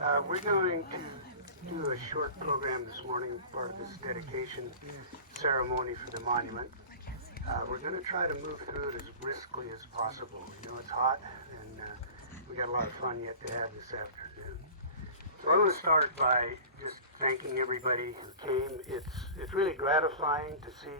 We're going to do a short program this morning, part of this dedication ceremony for the monument. We're going to try to move through it as briskly as possible. You know, it's hot, and we got a lot of fun yet to have this afternoon. So I want to start by just thanking everybody who came. It's really gratifying to see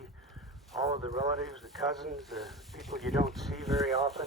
all of the relatives, the cousins, the people you don't see very often,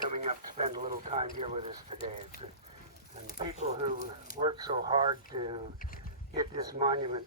coming up to spend a little time here with us today. And the people who worked so hard to get this monument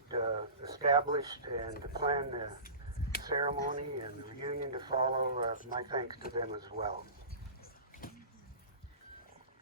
established and to plan the ceremony and the reunion to follow, my thanks to them as well.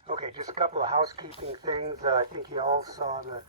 Okay, just a couple of housekeeping things. I think you all saw that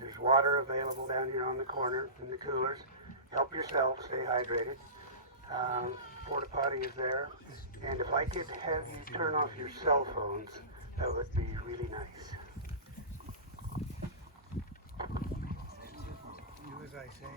there's water available down here on the corner in the coolers. Help yourself, stay hydrated. Porta potty is there. And if I could have you turn off your cell phones, that would be really nice. Do as I say.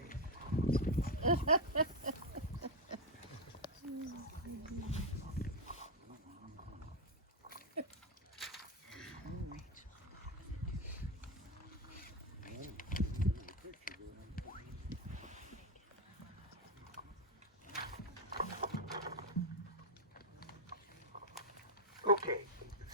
Okay,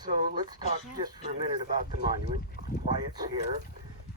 so let's talk just for a minute about the monument, why it's here,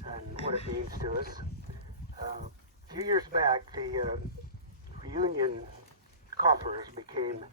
and what it means to us. A few years back, the reunion coffers became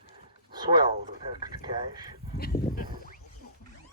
swelled with extra cash.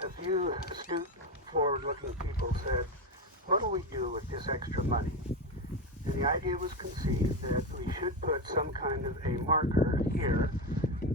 A few astute, forward-looking people said, what do we do with this extra money? And the idea was conceived that we should put some kind of a marker here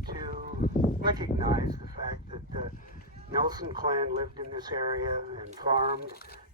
to recognize the fact that the Nelson clan lived in this area and farmed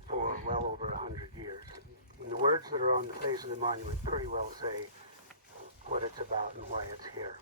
for well over 100 years. And the words that are on the face of the monument pretty well say what it's about and why it's here.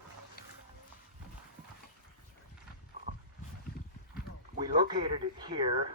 We located it here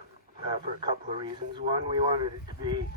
for a couple of reasons. One, we wanted it to be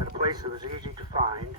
at a place that was easy to find,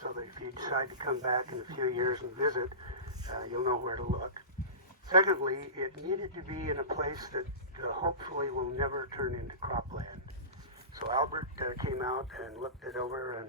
so that if you decide to come back in a few years and visit, you'll know where to look. Secondly, it needed to be in a place that hopefully will never turn into cropland. So Albert came out and looked it over and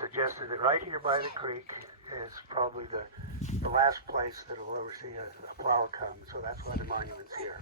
suggested that right here by the creek is probably the last place that will ever see a plow come. So that's why the monument's here.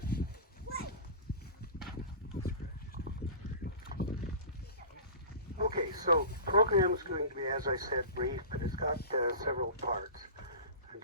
Okay, so the program is going to be, as I said, brief, but it's got several parts.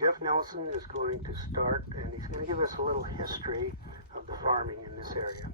Jeff Nelson is going to start, and he's going to give us a little history of the farming in this area.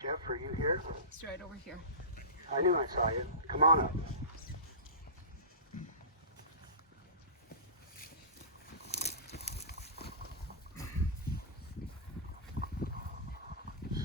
Jeff, are you here? It's right over here. I knew I saw you. Come on up.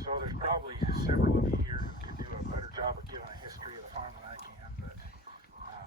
So there's probably several of you here who could do a better job of giving a history of the farm than I can, but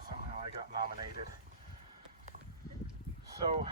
somehow I got nominated. So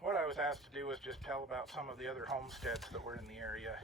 what I was asked to do was just tell about some of the other homesteads that were in the area.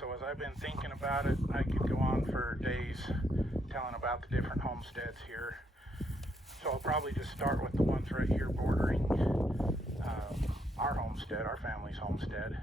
So as I've been thinking about it, I could go on for days telling about the different homesteads here. So I'll probably just start with the ones right here bordering our homestead, our family's homestead.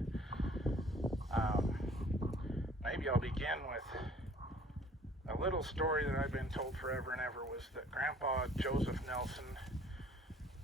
Maybe I'll begin with a little story that I've been told forever and ever, was that Grandpa Joseph Nelson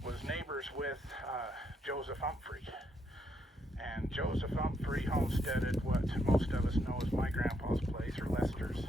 was neighbors with Joseph Humphrey. And Joseph Humphrey homesteaded what most of us know as my grandpa's place, or Lester's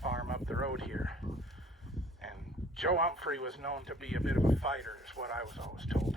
farm up the road here. And Joe Humphrey was known to be a bit of a fighter, is what I was always told.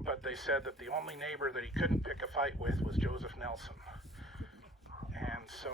But they said that the only neighbor that he couldn't pick a fight with was Joseph Nelson. And so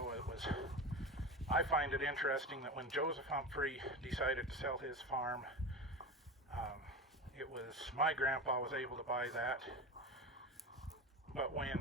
I find it interesting that when Joseph Humphrey decided to sell his farm, it was my grandpa was able to buy that. But when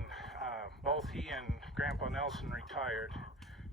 both he and Grandpa Nelson retired,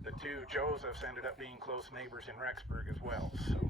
the two Josephs ended up being close neighbors in Rexburg as well. So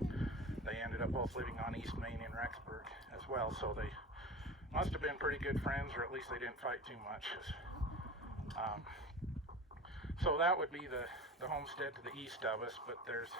they ended up both living on East Main in Rexburg as well. So they must have been pretty good friends, or at least they didn't fight too much. So that would be the homestead to the east of us, but there's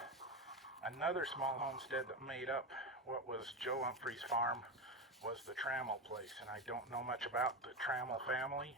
another small homestead that made up what was Joe Humphrey's farm, was the Trammell place. And I don't know much about the Trammell family,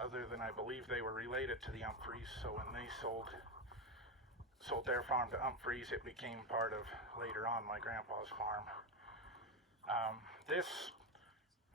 other than I believe they were related to the Humphreys. So when they sold sold their farm to Humphreys. It became part of, later on, my grandpa's farm. This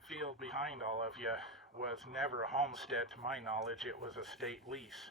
field behind all of you was never a homestead to my knowledge. It was a state lease.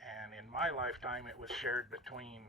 And in my lifetime, it was shared between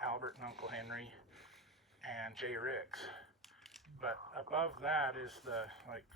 Albert and Uncle Henry and Jay Ricks. But above that is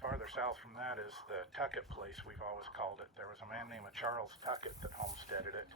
farther south from that is the Tuckett place, we've always called it. There was a man named Charles Tuckett that homesteaded it.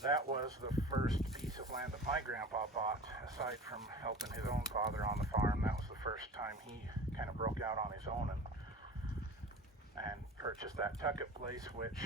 That was the first piece of land that my grandpa bought, aside from helping his own father on the farm. That was the first time he kind of broke out on his own and purchased that Tuckett place, which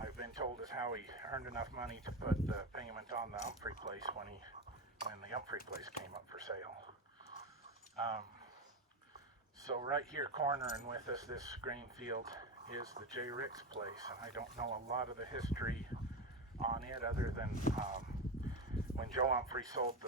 I've been told is how he earned enough money to put the payment on the Humphrey place when the Humphrey place came up for sale. So right here cornering with us, this grain field, is the Jay Ricks place, and I don't know a lot of the history on it other than when Joe Humphrey sold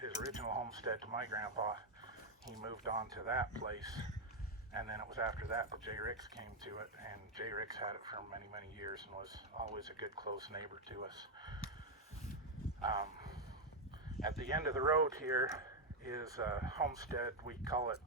his original homestead to my grandpa, he moved on to that place, and then it was after that Jay Ricks came to it, and Jay Ricks had it for many, many years and was always a good close neighbor to us. At the end of the road here is a homestead. We call it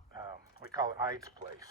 Ide's place.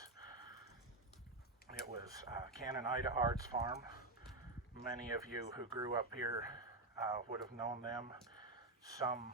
It was Ken and Ida Ard's farm. Many of you who grew up here would have known them. Some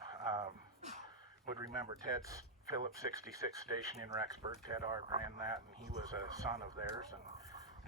would remember Ted's Phillips 66 station in Rexburg. Ted Ard ran that, and he was a son of theirs,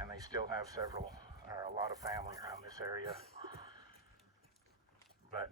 and they still have a lot of family around this area. But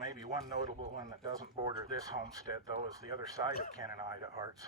maybe one notable one that doesn't border this homestead, though, is the other side of Ken and Ida Ard's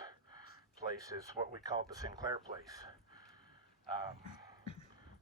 place is what we called the Sinclair place. A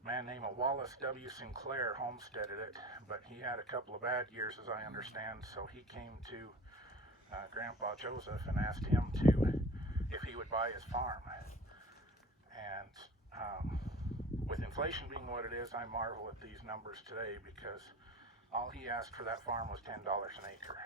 man named Wallace W. Sinclair homesteaded it, but he had a couple of bad years, as I understand, so he came to Grandpa Joseph and asked him if he would buy his farm. And with inflation being what it is, I marvel at these numbers today, because all he asked for that farm was $10 an acre.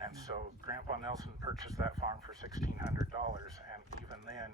And so Grandpa Nelson purchased that farm for $1,600, and even then,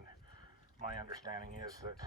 my understanding is that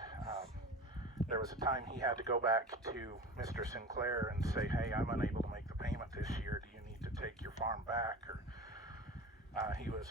there was a time he had to go back to Mr. Sinclair and say, hey, I'm unable to make the payment this year. Do you need to take your farm back? Or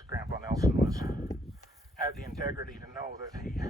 Grandpa Nelson had the integrity to know that he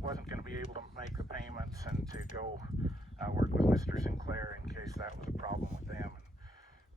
wasn't going to be able to make the payments and to go work with Mr. Sinclair in case that was a problem with them.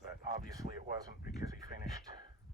But obviously it wasn't, because he finished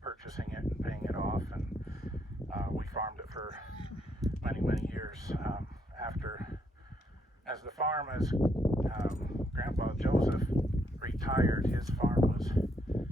purchasing it and paying it off, and we farmed it for many, many years. As the farm, as Grandpa Joseph retired, his farm was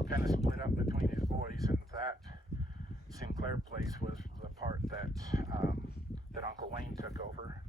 kind of split up between his boys, and that Sinclair place was the part that Uncle Wayne took over.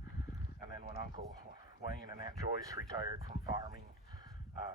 And then when Uncle Wayne and Aunt Joyce retired from farming,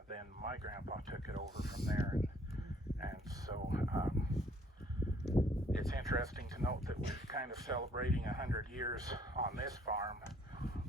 then my grandpa took it over from there, and so it's interesting to note that we're kind of celebrating 100 years on this farm,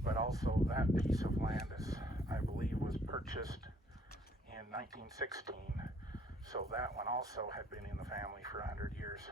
but also that piece of land I believe was purchased in 1916, so that one also had been in the family for 100 years.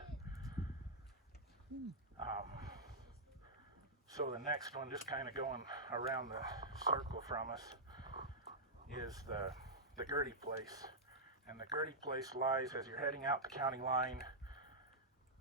So the next one, just kind of going around the circle from us, is the Gertie place. And the Gertie place lies as you're heading out the county line.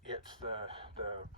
It's the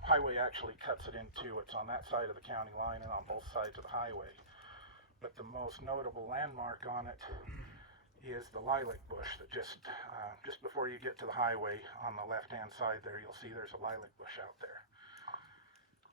highway actually cuts it in two. It's on that side of the county line and on both sides of the highway. But the most notable landmark on it is the lilac bush that just before you get to the highway, on the left-hand side there, you'll see there's a lilac bush out there.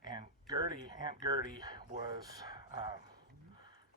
And Aunt Gertie was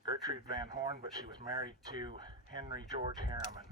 Gertrude Van Horn, but she was married to Henry George Harriman.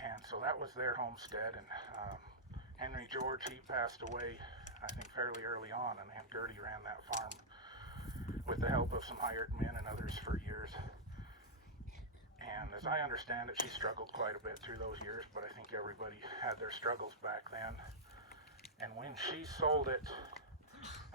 And so that was their homestead, and Henry George, he passed away, I think, fairly early on, and Aunt Gertie ran that farm with the help of some hired men and others for years. And as I understand it, she struggled quite a bit through those years, but I think everybody had their struggles back then. And when she sold it,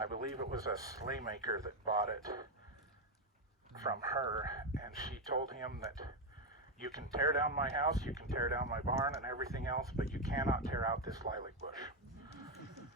I believe it was a sleigh maker that bought it from her, and she told him that you can tear down my house, you can tear down my barn and everything else, but you cannot tear out this lilac bush.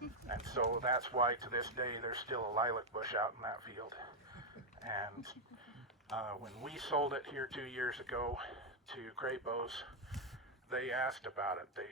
And so that's why to this day there's still a lilac bush out in that field. And When we sold it here 2 years ago to Crapos, they asked about it. They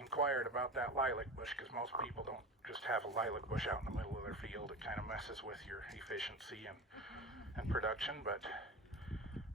inquired about that lilac bush, because most people don't just have a lilac bush out in the middle of their field. It kind of messes with your efficiency and production, but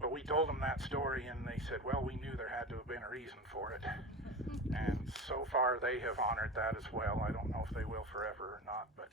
we told them that story, and they said, well, we knew there had to have been a reason for it. And so far they have honored that as well. I don't know if they will forever or not, but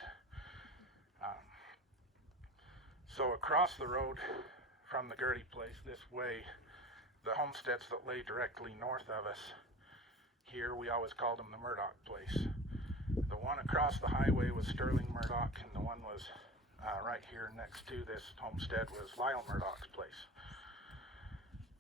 so across the road from the Gertie place this way, the homesteads that lay directly north of us, here we always called them the Murdoch place. The one across the highway was Sterling Murdoch, and the one was right here next to this homestead was Lyle Murdoch's place.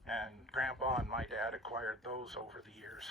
And Grandpa and my dad acquired those over the years.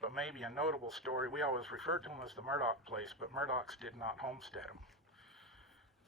But maybe a notable story, we always referred to them as the Murdoch place, but Murdochs did not homestead them.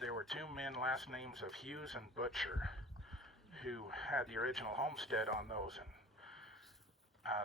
There were two men, last names of Hughes and Butcher, who had the original homestead on those. And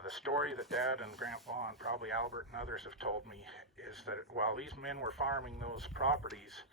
the story that Dad and Grandpa and probably Albert and others have told me is that while these men were farming those properties,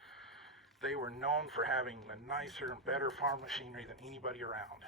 they were known for having the nicer and better farm machinery than anybody around.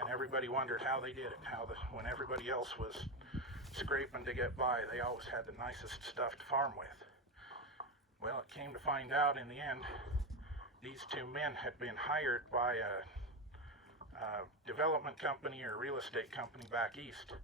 And everybody wondered how they did it, when everybody else was scraping to get by, they always had the nicest stuff to farm with. Well, it came to find out in the end, these two men had been hired by a development company or real estate company back east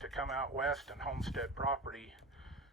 to come out west and homestead property,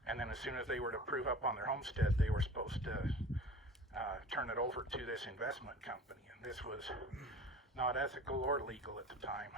and then as soon as they were to prove up on their homestead, they were supposed to turn it over to this investment company. And this was not ethical or legal at the time,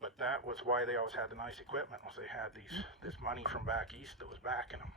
but that was why they always had the nice equipment, was they had this money from back east that was backing them.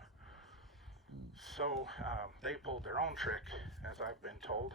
So they pulled their own trick, as I've been told,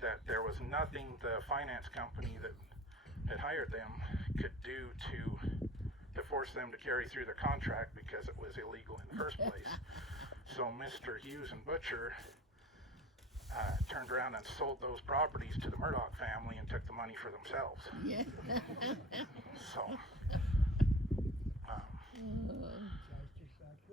that there was nothing the finance company that had hired them could do to force them to carry through their contract, because it was illegal in the first place. So Mr. Hughes and Butcher turned around and sold those properties to the Murdoch family and took the money for themselves. Yeah. So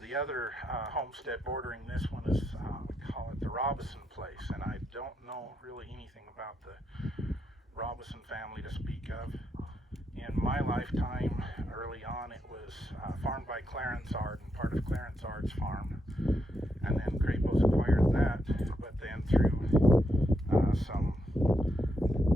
the other homestead bordering this one is, we call it the Robison place, and I don't know really anything about the Robison family to speak of. In my lifetime, early on, it was farmed by Clarence Arden, part of Clarence Ard's farm, and then Crapos acquired that, but then through some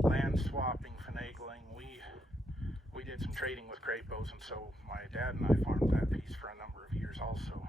land swapping, finagling, we did some trading with Crapos, and so my dad and I farmed that piece for a number of years also.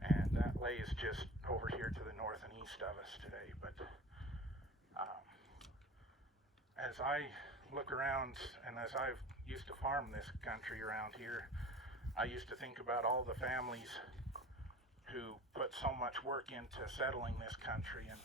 And that lays just over here to the north and east of us today. But as I look around, and as I've used to farm this country around here, I used to think about all the families who put so much work into settling this country. And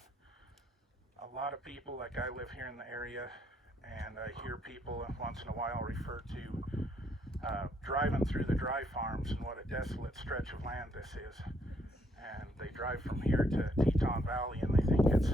a lot of people, like I live here in the area, and I hear people once in a while refer to driving through the dry farms and what a desolate stretch of land this is. And they drive from here to Teton Valley and they think it's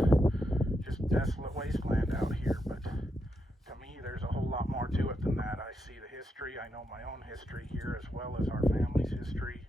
just desolate wasteland out here. But to me, there's a whole lot more to it than that. I see the history. I know my own history here as well as our family's history.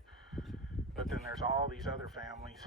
But then there's all these other families.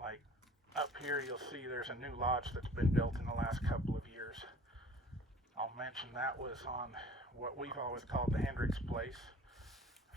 Like up here, you'll see there's a new lodge that's been built in the last couple of years. I'll mention that was on what we've always called the Hendricks place.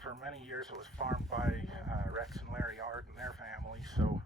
For many years, it was farmed by Rex and Larry Ard and their family. So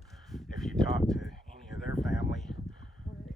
if you talk to any of their family,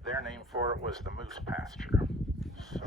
their name for it was the Moose Pasture. So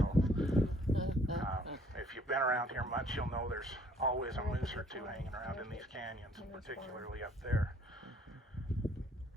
if you've been around here much, you'll know there's always a moose or two hanging around in these canyons, and particularly up there.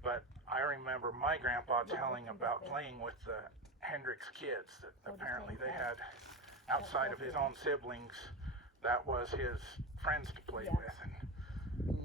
But I remember my grandpa telling about playing with the Hendricks kids, that apparently they had, outside of his own siblings, that was his friends to play with, and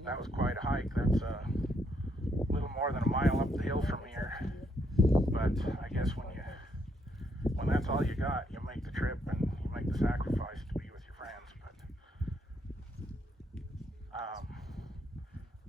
that was quite a hike. That's a little more than a mile up the hill from here, but I guess when that's all you got, you make the trip and you make the sacrifice to be with your friends. But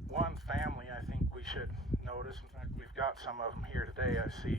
one family I think we should notice, in fact we've got some of them here today. I see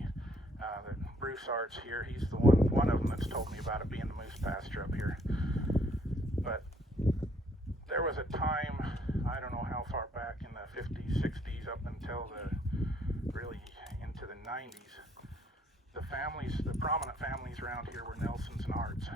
that Bruce Art's here. He's the one of them that's told me about it being the Moose Pasture up here. But there was a time, I don't know how far back in the 50s, 60s, up until really into the 90s, the prominent families around here were Nelsons and Arts.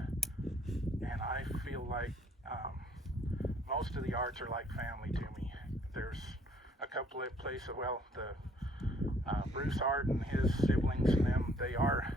And I feel like most of the Arts are like family to me. There's a couple of places, well, Bruce Art and his siblings and them, they are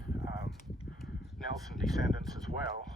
Nelson descendants as well,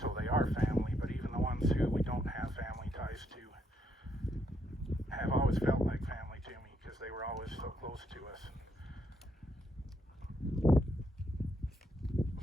so they are family, but even the ones who we don't have family ties to have always felt like family to me because they were always so close to us.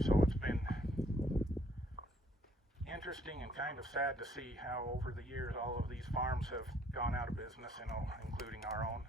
So it's been interesting and kind of sad to see how over the years all of these farms have gone out of business, including our own.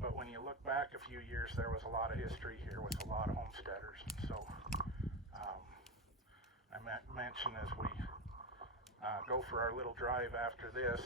But when you look back a few years, there was a lot of history here with a lot of homesteaders. So I mentioned as we go for our little drive after this,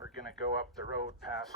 we're going to go up the road past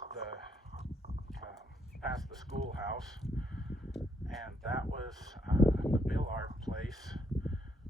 the schoolhouse, and that was the Bill Art place.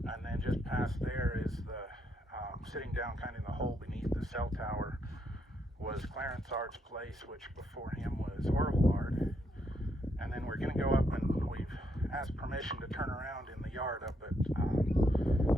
And then just past there is the sitting down kind of in the hole beneath the cell tower was Clarence Art's place, which before him was Orville Art. And then we're going to go up, and we've asked permission to turn around in the yard up at,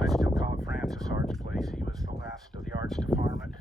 I still call it Francis Art's place. He was the last of the Arts to farm it.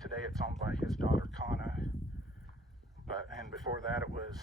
Today it's owned by his daughter Conna. And before that it was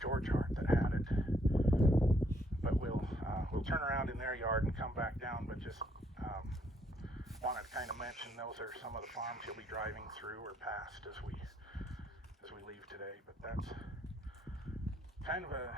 George Art that had it. But we'll turn around in their yard and come back down, but just wanted to kind of mention those are some of the farms you'll be driving through or past as we leave today. But that's kind of a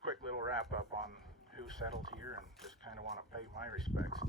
quick little wrap up on who settled here, and just kind of want to pay my respects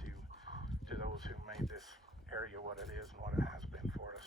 to those who made this area what it is and what it has been for us.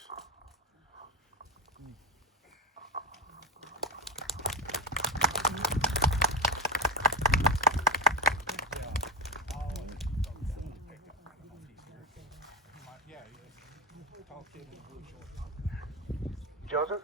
Joseph,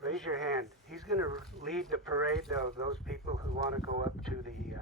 raise your hand. He's going to lead the parade of those people who want to go up to the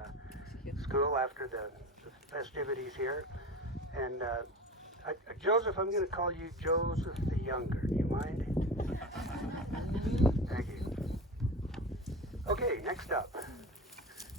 school after the festivities here. And Joseph, I'm going to call you Joseph the Younger. Do you mind? Thank you. Okay, next up.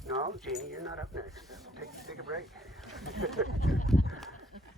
No, Jeannie, you're not up next. Take a break.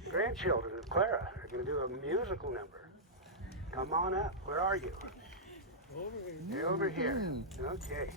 Grandchildren of Clara are going to do a musical number. Come on up. Where are you? You're over here. Okay.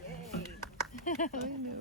I know.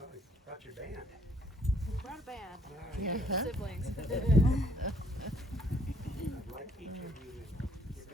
Oh, you brought your band. We brought a band. Yeah. Siblings. I'd like each of you to give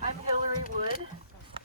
I'm Hillary Wood,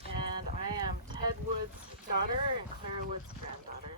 and I am Ted Wood's daughter and Clara Wood's granddaughter.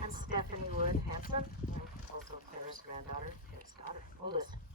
I'm Stephanie Wood Hanson. I'm also Clara's granddaughter, Ted's daughter.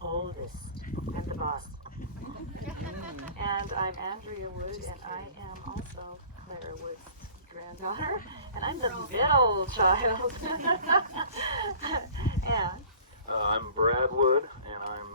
Oldest, and the boss. And I'm Andrea Wood, and I am also Clara Wood's granddaughter, and I'm the middle child. And I'm Brad Wood, and I'm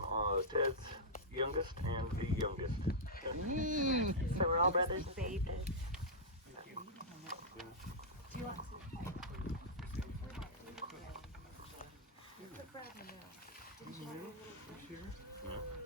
Ted's youngest and the youngest. so we're all brothers and sisters.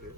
Good.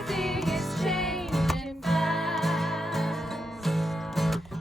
everything is changing fast.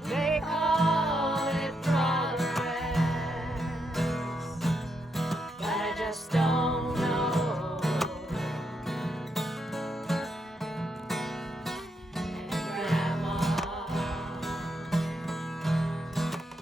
They call it progress, but I just don't know. And Grandma,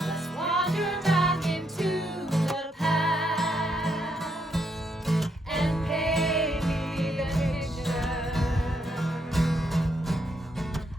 let's wander back into the past and paint me the picture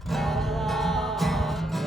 of long ago.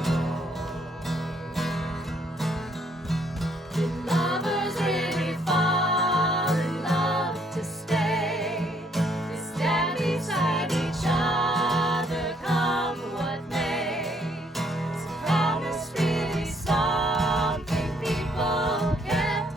Did lovers really fall in love to stay? To stand beside each other, come what may? Is a promise really something people kept?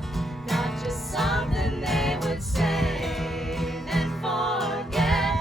Not just something they would say and then forget.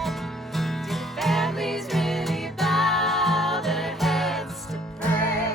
Did families really bow their heads to pray?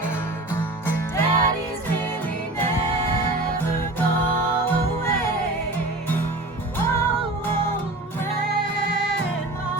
Did daddies really never go away? Oh, oh, Grandma,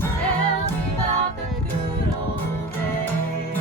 tell me about the good old days.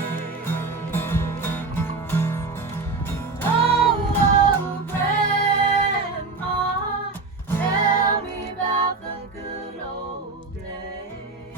Oh, oh, Grandma, tell me about the good old days.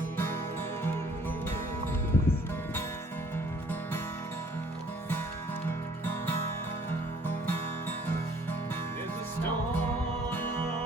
There's a storm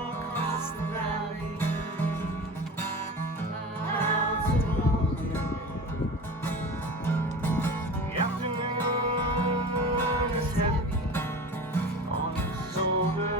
across the valley, clouds are rolling. The afternoon is heavy on the shoulder.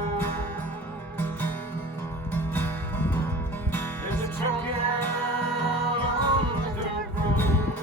There's a truck out on the dirt road,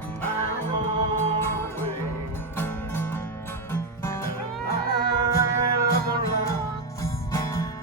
a mile away. And the light of the rocks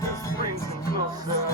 just brings them closer.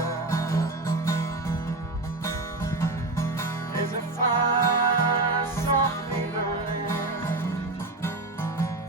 There's a fire softly burning,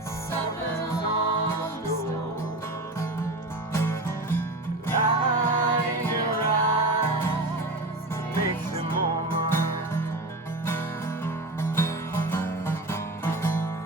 supper's on the stove. Light in your eyes makes them warmer.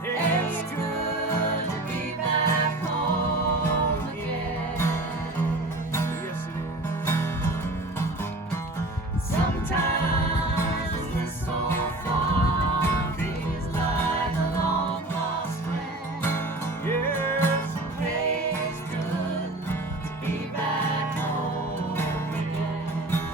It's good to be back home again. Yes, it is. Sometimes this old farm feels like a long lost friend. Yes, it's good to be back home again.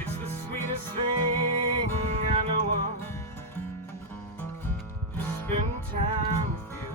It's the sweetest thing I know of, to spend time with you.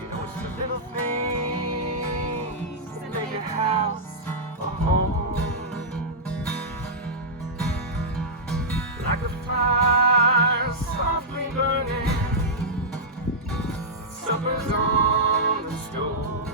You know, it's the little things that make a house a home. Like a fire softly burning, supper's on the stove,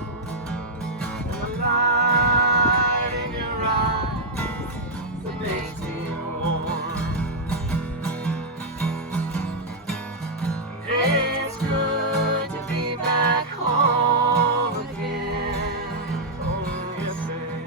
and the light in your eyes that makes me warm. Hey, it's good to be back home again. Oh, yes, it is.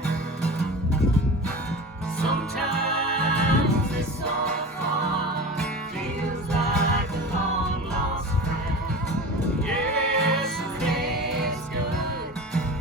Sometimes this old farm feels like a long lost friend. Yes, it's good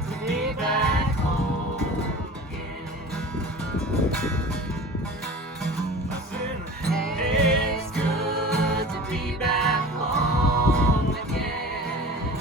to be back home again. I said, it's good to be back home again.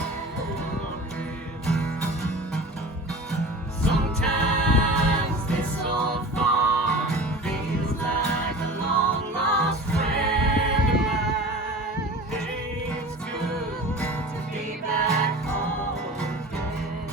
Sometimes this old farm feels like a long lost friend of mine. It's good to be back home again.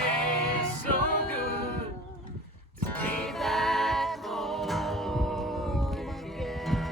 It's so good to be back home again.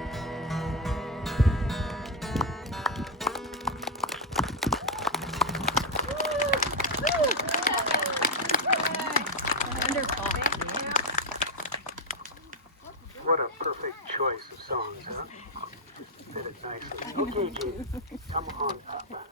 Wonderful. What a perfect choice of songs, huh? Did it nicely. Okay, Gene, come on up.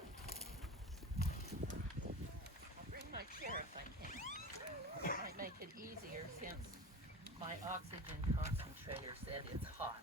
oxygen concentrator said it's hot,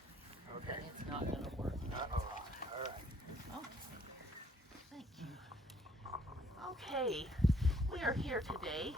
Okay. and it's not gonna work. Uh-oh. All right. Thank you. Okay, we are here today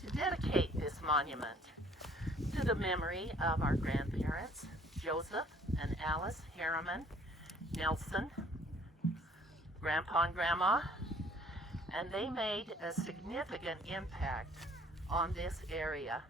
to dedicate this monument to the memory of our grandparents, Joseph and Alice Harriman Nelson, Grandpa and Grandma, and they made a significant impact on this area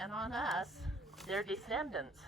and on us, their descendants.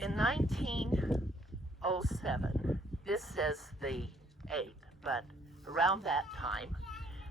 In 1907, this says the 8th, but around that time,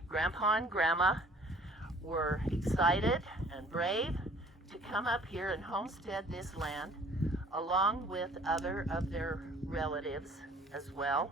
Grandpa and Grandma were excited and brave to come up here and homestead this land along with other of their relatives as well.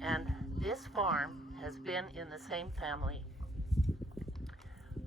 And this farm has been in the same family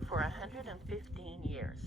for 115 years.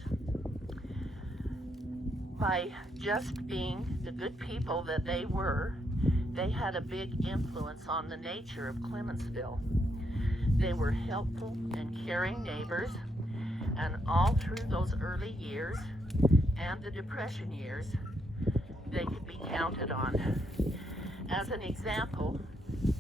By just being the good people that they were, they had a big influence on the nature of Clemensville. They were helpful and caring neighbors, and all through those early years and the Depression years, they could be counted on. As an example,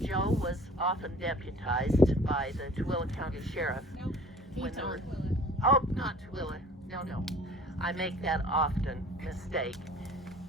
Joe was often deputized by the Tooele County Sheriff. When there were, oh, not Tooele, no. I make that often mistake.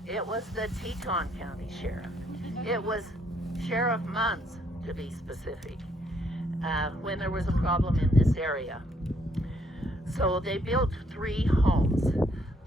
It was the Teton County Sheriff. It was Sheriff Munns, to be specific, when there was a problem in this area. So they built 3 homes.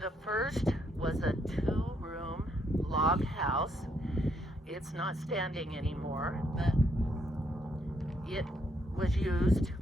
The first was a 2-room log house. It's not standing anymore, but it was used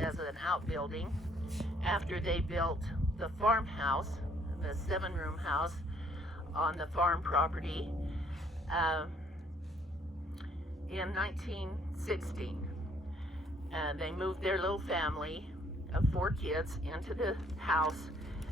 as an outbuilding after they built the farmhouse, the 7-room house on the farm property in 1916. And they moved their little family of 4 kids into the house,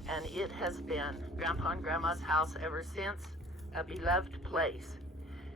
and it has been Grandpa and Grandma's house ever since, a beloved place.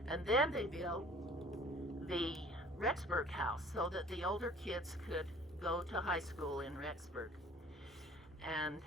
And then they built the Rexburg house so that the older kids could go to high school in Rexburg. And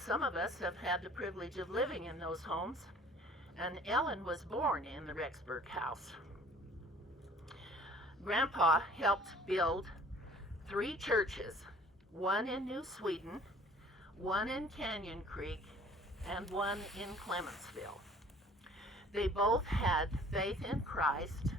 some of us have had the privilege of living in those homes, and Ellen was born in the Rexburg house. Grandpa helped build 3 churches, one in New Sweden, one in Canyon Creek, and one in Clemensville. They both had faith in Christ.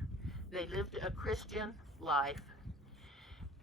They lived a Christian life.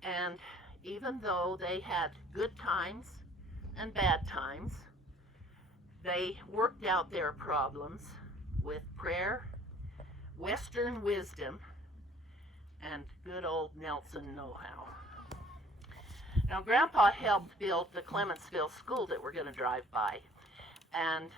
And even though they had good times and bad times, they worked out their problems with prayer, Western wisdom, and good old Nelson know-how. Now, Grandpa helped build the Clemensville school that we're going to drive by, and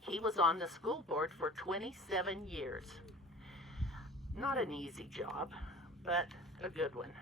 he was on the school board for 27 years. Not an easy job, but a good one.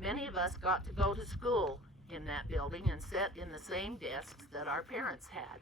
Many of us got to go to school in that building and sit in the same desks that our parents had.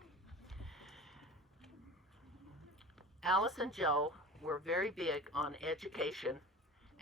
Alice and Joe were very big on education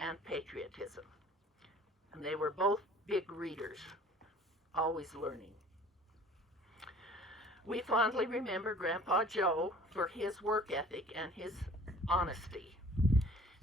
and patriotism. And they were both big readers, always learning. We fondly remember Grandpa Joe for his work ethic and his honesty.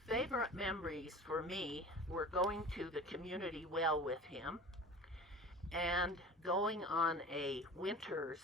Favorite memories for me were going to the community well with him and going on a winter's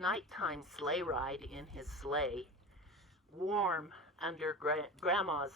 nighttime sleigh ride in his sleigh, warm under Grandma's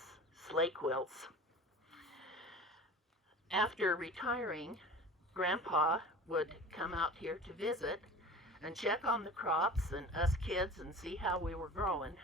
sleigh quilts. After retiring, Grandpa would come out here to visit and check on the crops and us kids and see how we were growing.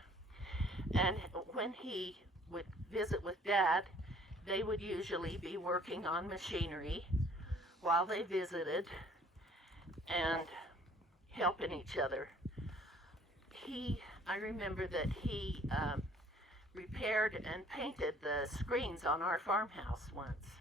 And when he would visit with Dad, they would usually be working on machinery while they visited and helping each other. I remember that he repaired and painted the screens on our farmhouse once.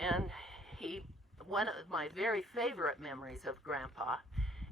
And one of my very favorite memories of Grandpa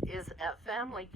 is at family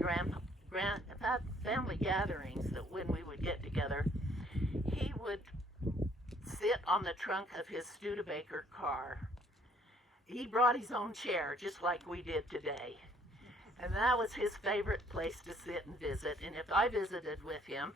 gatherings, that when we would get together, he would sit on the trunk of his Studebaker car. He brought his own chair, just like we did today. And that was his favorite place to sit and visit. And if I visited with him,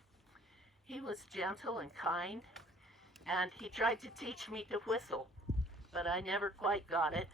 he was gentle and kind, and he tried to teach me to whistle, but I never quite got it.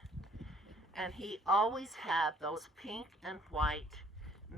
And he always had those pink and white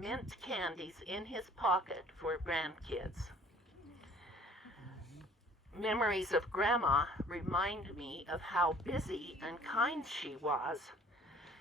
mint candies in his pocket for grandkids. Memories of Grandma remind me of how busy and kind she was.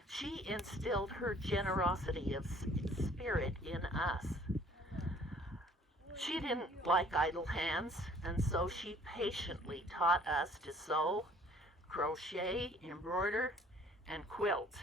She instilled her generosity of spirit in us. She didn't like idle hands, and so she patiently taught us to sew, crochet, embroider, and quilt.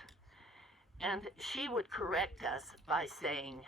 And she would correct us by saying,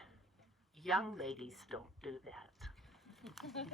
"Young ladies don't do that."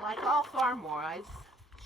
Like all farm wives,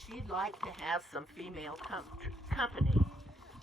she'd like to have some female company,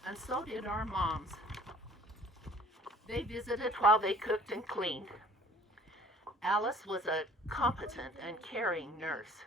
and so did our moms. They visited while they cooked and cleaned. Alice was a competent and caring nurse.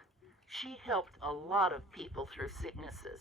She helped a lot of people through sicknesses,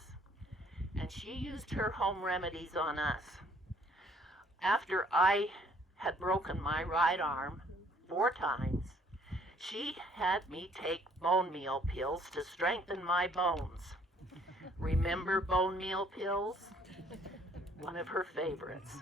and she used her home remedies on us. After I had broken my right arm 4 times, she had me take bone meal pills to strengthen my bones. Remember bone meal pills? One of her favorites.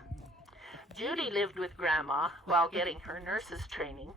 Judy lived with Grandma while getting her nurse's training,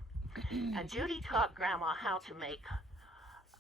and Judy taught Grandma how to make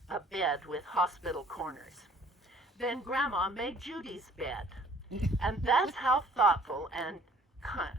a bed with hospital corners. Then Grandma made Judy's bed, and that's how thoughtful and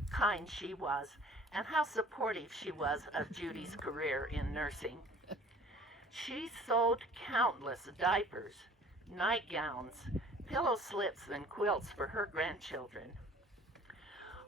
kind she was, and how supportive she was of Judy's career in nursing. She sewed countless diapers, nightgowns, pillow slips, and quilts for her grandchildren.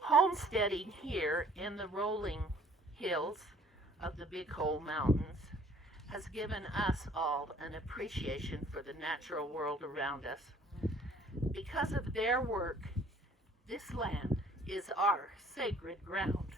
Homesteading here in the rolling hills of the Big Hole Mountains has given us all an appreciation for the natural world around us. Because of their work, this land is our sacred ground.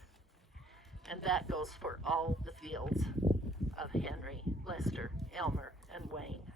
And that goes for all the fields of Henry, Lester, Elmer, and Wayne.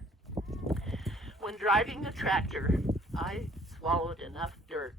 When driving the tractor, I swallowed enough dirt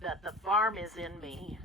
that the farm is in me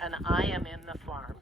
and I am in the farm.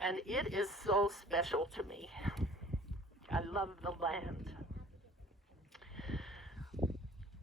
And it is so special to me. I love the land.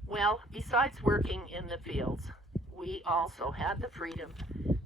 Well, besides working in the fields, we also had the freedom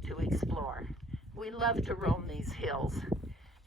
to explore. We loved to roam these hills,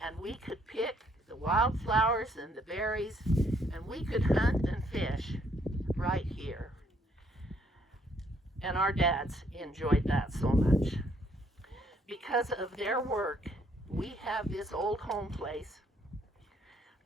and we could pick the wildflowers and the berries, and we could hunt and fish right here. And our dads enjoyed that so much. Because of their work, we have this old home place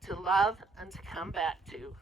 to love and to come back to.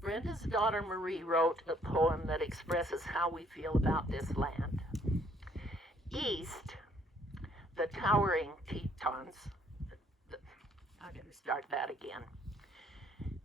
Brenda's daughter Marie wrote a poem that expresses how we feel about this land. East, the towering Tetons, I gotta start that again.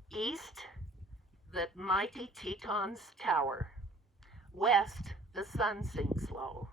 East, the mighty Tetons tower. West, the sun sinks low.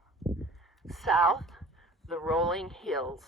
South, the rolling hills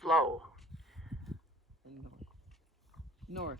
flow. North.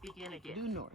Begin again. Due north.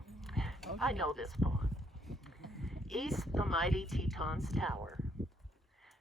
Okay. I know this poem. East, the mighty Tetons tower.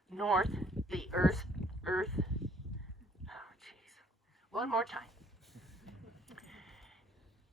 North, the earth. Oh, jeez. One more time.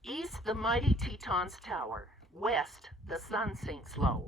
East, the mighty Tetons tower. West, the sun sinks low.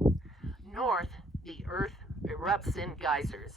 North, the earth erupts in geysers.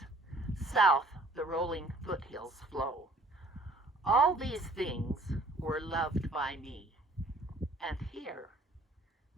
South, the rolling foothills flow. All these things were loved by me. And here,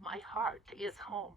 my heart is home.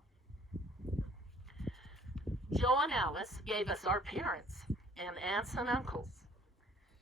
Joe and Alice gave us our parents and aunts and uncles.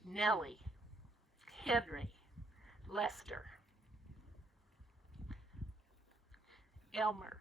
Nellie, Henry, Lester, Elmer,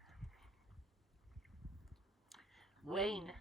Wayne,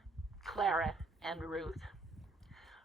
Clara, and Ruth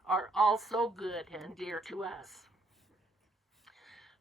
are all so good and dear to us.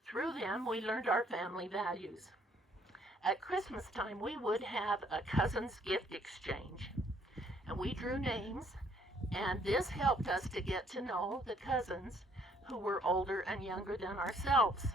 Through them, we learned our family values. At Christmas time, we would have a cousin's gift exchange, and we drew names, and this helped us to get to know the cousins who were older and younger than ourselves.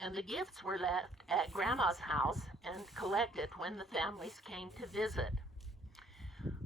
And the gifts were left at Grandma's house and collected when the families came to visit.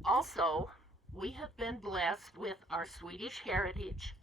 Also, we have been blessed with our Swedish heritage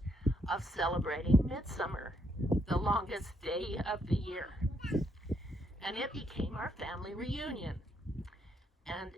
of celebrating Midsummer, the longest day of the year. And it became our family reunion. And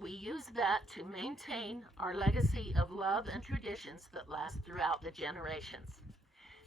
we use that to maintain our legacy of love and traditions that last throughout the generations.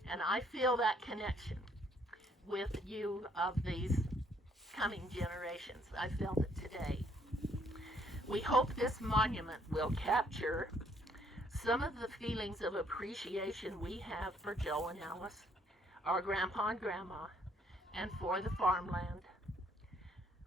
And I feel that connection with you of these coming generations. I felt it today. We hope this monument will capture some of the feelings of appreciation we have for Joe and Alice, our grandpa and grandma, and for the farmland.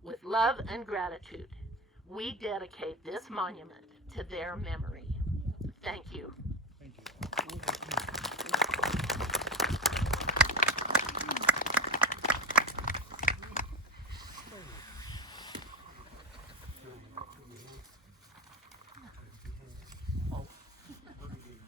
With love and gratitude, we dedicate this monument to their memory. Thank you.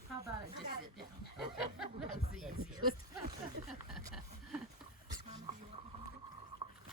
How about I just sit down? That's the easiest.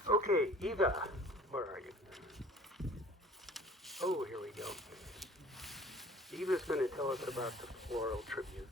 Okay, Eva, where are you? Oh, here we go. Eva's going to tell us about the floral tribute.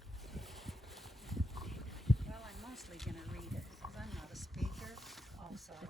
Well, I'm mostly going to read it because I'm not a speaker. Oh, sorry.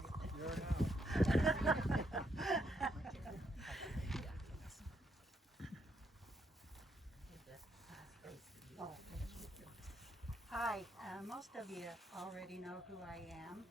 Hi, most of you already know who I am.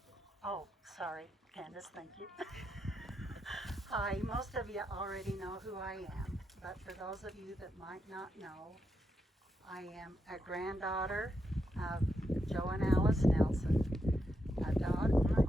Oh, sorry, Candace, thank you. Hi, most of you already know who I am, but for those of you that might not know, I am a granddaughter of Joe and Alice Nelson, a daughter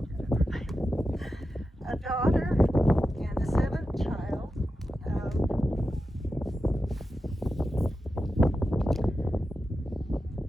and the seventh child of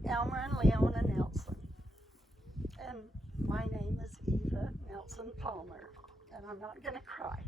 Elmer and Leona Nelson. And my name is Eva Nelson Palmer, and I'm not going to cry.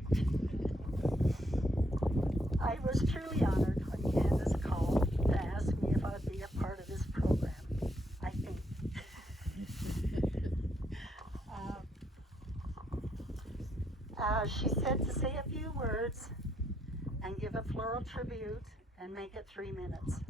I was truly honored when Candace called to ask me if I'd be a part of this program, I think. She said to say a few words and give a floral tribute and make it 3 minutes.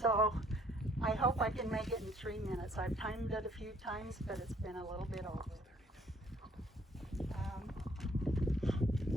So I hope I can make it in 3 minutes. I've timed it a few times, but it's been a little bit over.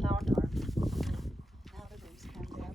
Oh darn. Now the breeze comes in.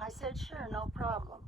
I said, sure, no problem.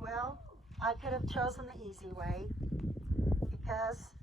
Well, I could have chosen the easy way,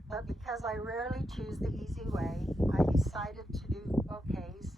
but because I rarely choose the easy way, I decided to do bouquets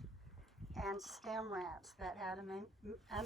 and stem wraps that had a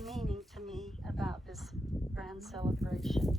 meaning to me about this grand celebration.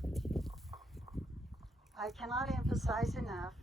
I cannot emphasize enough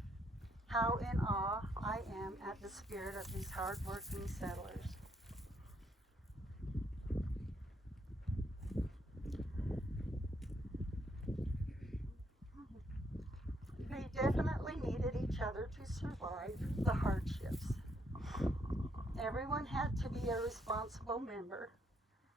how in awe I am at the spirit of these hard-working settlers. They definitely needed each other to survive the hardships. Everyone had to be a responsible member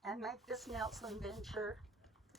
and make this Nelson venture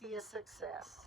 be a success.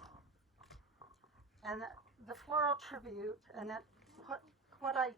And the floral tribute and what I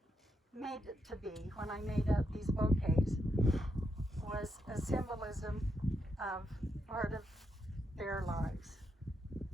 made it to be when I made up these bouquets was a symbolism of part of their lives.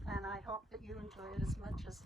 And I hope that you enjoy it as much as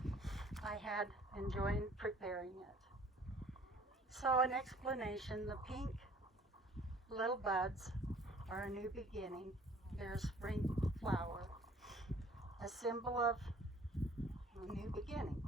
I had enjoyed preparing it. So an explanation, the pink little buds are a new beginning. They're a spring flower, a symbol of a new beginning,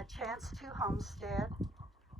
a chance to homestead,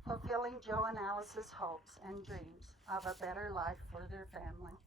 fulfilling Joe and Alice's hopes and dreams of a better life for their family.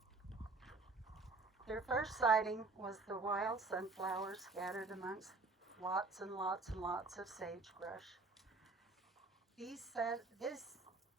Their first sighting was the wild sunflowers scattered amongst lots and lots and lots of sagebrush.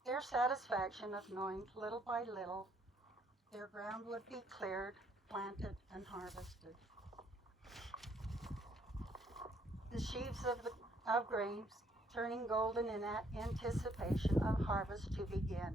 Their satisfaction of knowing little by little their ground would be cleared, planted, and harvested. The sheaves of grains turning golden in anticipation of harvest to begin.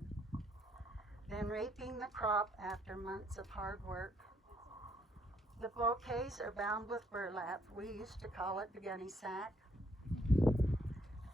Then reaping the crop after months of hard work. The bouquets are bound with burlap. We used to call it the gunny sack.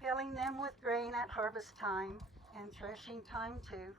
Filling them with grain at harvest time and threshing time too.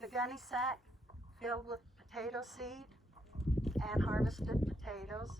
the gunny sack filled with potato seed and harvested potatoes,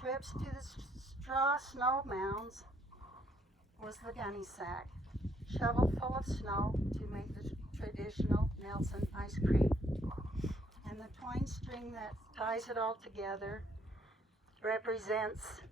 trips to the straw snow mounds was the gunny sack, shovel full of snow to make the traditional Nelson ice cream. And the twine string that ties it all together represents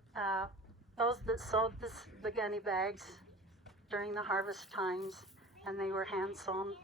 those that sewed the gunny bags during the harvest times, and they were hand sewn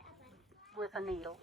with a needle.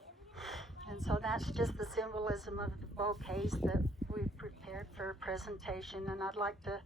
And so that's just the symbolism of the bouquets that we prepared for a presentation. And I'd like to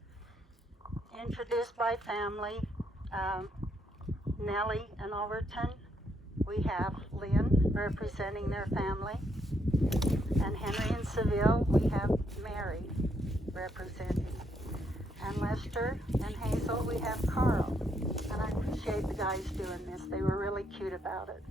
introduce my family, Nellie and Overton. We have Lynn representing their family, and Henry and Seville, we have Mary representing. And Lester and Hazel, we have Carl. And I appreciate the guys doing this. They were really cute about it.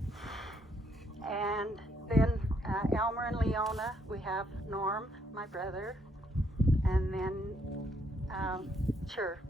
And then Elmer and Leona, we have Norm, my brother. And then, sure.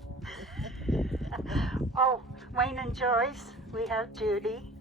Oh, Wayne and Joyce, we have Judy.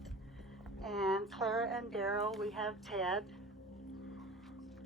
And Clara and Daryl, we have Ted.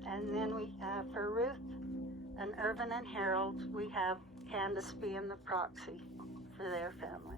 And then we have for Ruth and Irvin and Harold, we have Candace being the proxy for their family.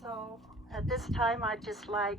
So at this time, I'd just like,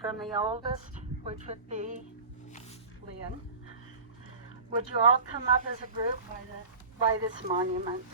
from the oldest, which would be Lynn, would you all come up as a group by this monument?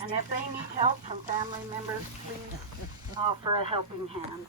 And if they need help from family members, please offer a helping hand.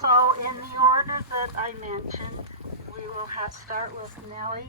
So in the order that I mentioned, we will start with Nellie.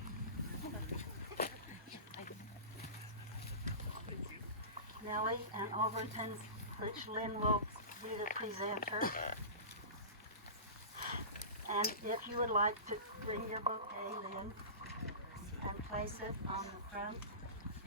Nellie and Overton, which Lynn will be the presenter. And if you would like to bring your bouquet, Lynn, and place it on the front,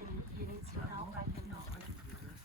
and you need some help, I can help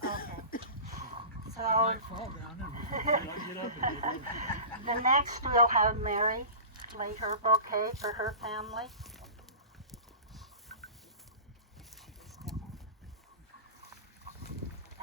you. Okay. So, the next we'll have Mary lay her bouquet for her family.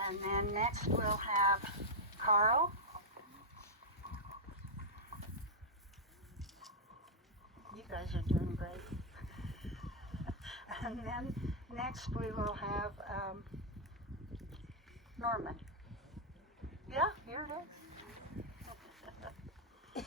And then next we'll have Carl. You guys are doing great. And then next we will have Norman. Yeah, here it is.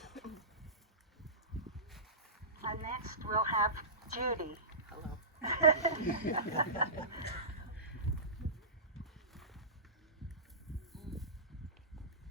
And next we'll have Judy. Hello.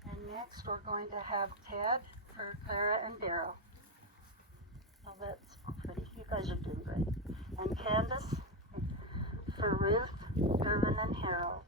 And next we're going to have Ted for Clara and Daryl. Oh, that's pretty. You guys are doing great. And Candace for Ruth, Irvin, and Harold.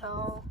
So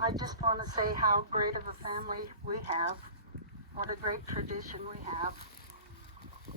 I just want to say how great of a family we have, what a great tradition we have,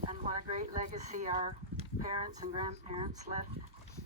and what a great legacy our parents and grandparents left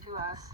to us.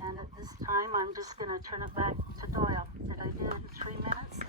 And at this time, I'm just going to turn it back to Doyle. Did I do it in 3 minutes?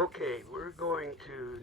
Okay, we're going to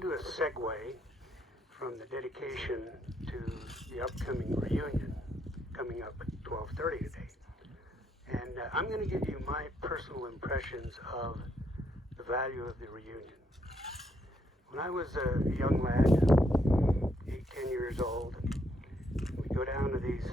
do a segue from the dedication to the upcoming reunion coming up at 12:30 today. And I'm going to give you my personal impressions of the value of the reunion. When I was a young lad, 8-10 years old, we go down to these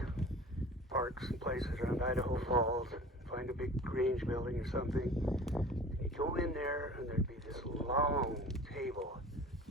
parks and places around Idaho Falls and find a big Grange building or something. And you go in there and there'd be this long table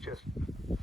just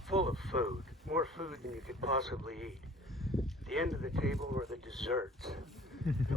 full of food, more food than you could possibly eat. At the end of the table were the desserts.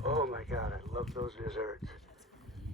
Oh my God, I love those desserts.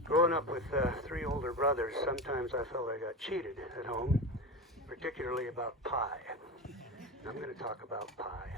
Growing up with 3 older brothers, sometimes I felt I got cheated at home, particularly about pie. I'm going to talk about pie.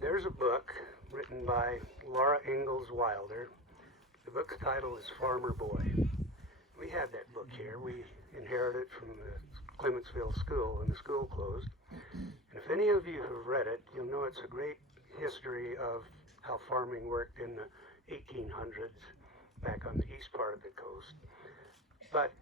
There's a book written by Laura Ingalls Wilder. The book's title is Farmer Boy. We had that book here. We inherited it from the Clementsville school when the school closed. And if any of you have read it, you'll know it's a great history of how farming worked in the 1800s back on the east part of the coast. But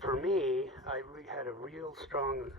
for me, we had a real strong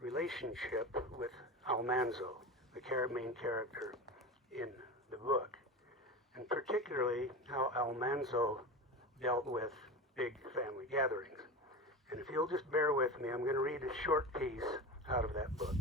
relationship with Almanzo, the main character in the book, and particularly how Almanzo dealt with big family gatherings. And if you'll just bear with me, I'm going to read a short piece out of that book.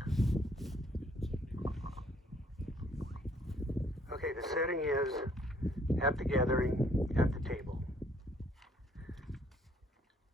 Okay, the setting is at the gathering, at the table.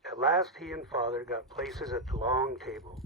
At last he and Father got places at the long table.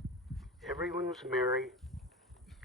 Everyone was merry,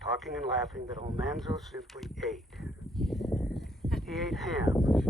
talking and laughing, but Almanzo simply ate. He ate ham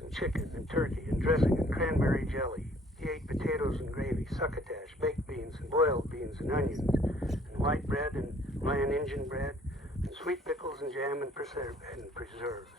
and chicken and turkey and dressing and cranberry jelly. He ate potatoes and gravy, succotash, baked beans and boiled beans and onions, and white bread and Ryan Injun bread, and sweet pickles and jam and preserves.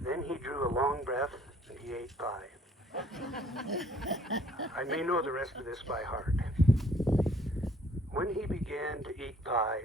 Then he drew a long breath and he ate pie. I may know the rest of this by heart. When he began to eat pie,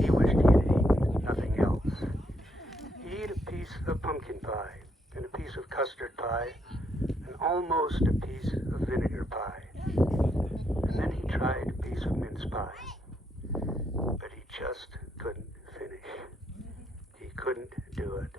he wished he had eaten nothing else. He ate a piece of pumpkin pie, and a piece of custard pie, and almost a piece of vinegar pie. And then he tried a piece of mince pie, but he just couldn't finish. He couldn't do it.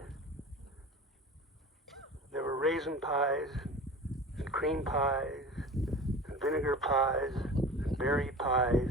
There were raisin pies, and cream pies, and vinegar pies, and berry pies,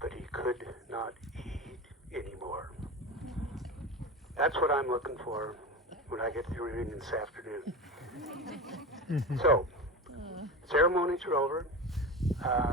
but he could not eat anymore. That's what I'm looking for when I get to the reunion this afternoon. So, ceremonies are over.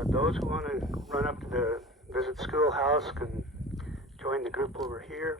Those who want to run up to the visit schoolhouse can join the group over here.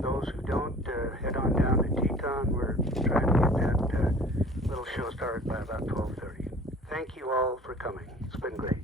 Those who don't, head on down to Teton. We're trying to get that little show started by about 12:30. Thank you all for coming. It's been great.